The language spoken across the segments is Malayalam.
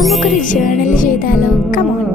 നമുക്കൊരു ജേർണൽ ചെയ്താലോ? കമോൺ.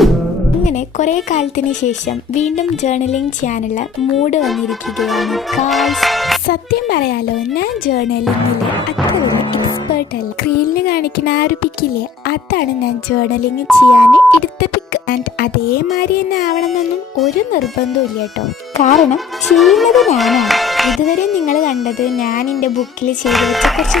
അങ്ങനെ കുറേ കാലത്തിന് ശേഷം വീണ്ടും ജേർണലിംഗ് ചെയ്യാനുള്ള മൂഡ് വന്നിരിക്കുകയാണ് ഗായ്സ്. സത്യം പറയാലോ, ഞാൻ ജേർണലിങ്ങിൽ അത്ര വലിയ എക്സ്പേർട്ട് അല്ല. സ്ക്രീനിൽ കാണിക്കുന്ന ആ ഒരു പിക്കില്ലേ, അതാണ് ഞാൻ ജേർണലിംഗ് ചെയ്യാൻ എടുത്ത പിക്ക്. ആൻഡ് അതേമാതിരി തന്നെ ആവണമെന്നൊന്നും ഒരു നിർബന്ധവും ഇല്ല കേട്ടോ. കാരണം ചെയ്യുന്നത് ഞാനാണ്. ഇതുവരെ നിങ്ങൾ കണ്ടത് ഞാൻ എൻ്റെ ബുക്കിൽ ചെയ്തു വെച്ച കുറച്ച്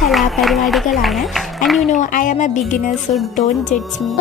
കലാപരിപാടികളാണ്. And you know I am a beginner, so don't judge me.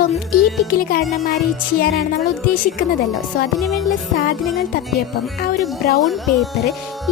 ഈ പിക്കിൽ കാരണന്മാരെ ചെയ്യാനാണ് നമ്മൾ ഉദ്ദേശിക്കുന്നതല്ലോ. സോ അതിന് വേണ്ടിയുള്ള സാധനങ്ങൾ തപ്പിയപ്പം ആ ഒരു ബ്രൗൺ പേപ്പർ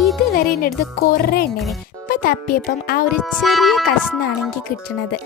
ഇതുവരെ എൻ്റെ അടുത്ത് കുറേ ഉണ്ടേനെ. ഇപ്പം തപ്പിയപ്പം ആ ഒരു ചെറിയ കഷ്ണമാണ് എനിക്ക് കിട്ടുന്നത്.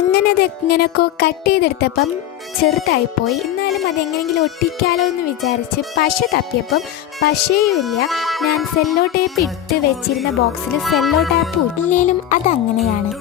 അങ്ങനെ അത് എങ്ങനെയൊക്കെ കട്ട് ചെയ്തെടുത്തപ്പം ചെറുതായിപ്പോയി. എന്നാലും അതെങ്ങനെയെങ്കിലും ഒട്ടിക്കാലോ എന്ന് വിചാരിച്ച് പശ തപ്പിയപ്പം പശയുമില്ല. ഞാൻ സെല്ലോ ടേപ്പ് ഇട്ട് വെച്ചിരുന്ന ബോക്സിൽ സെല്ലോ ടാപ്പും ഇല്ലേലും അതങ്ങനെയാണ്.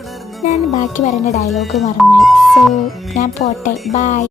ഞാൻ ബാക്കി പറയേണ്ട ഡയലോഗ് മറന്നായി. സോ ഞാൻ പോട്ടെ, ബൈ.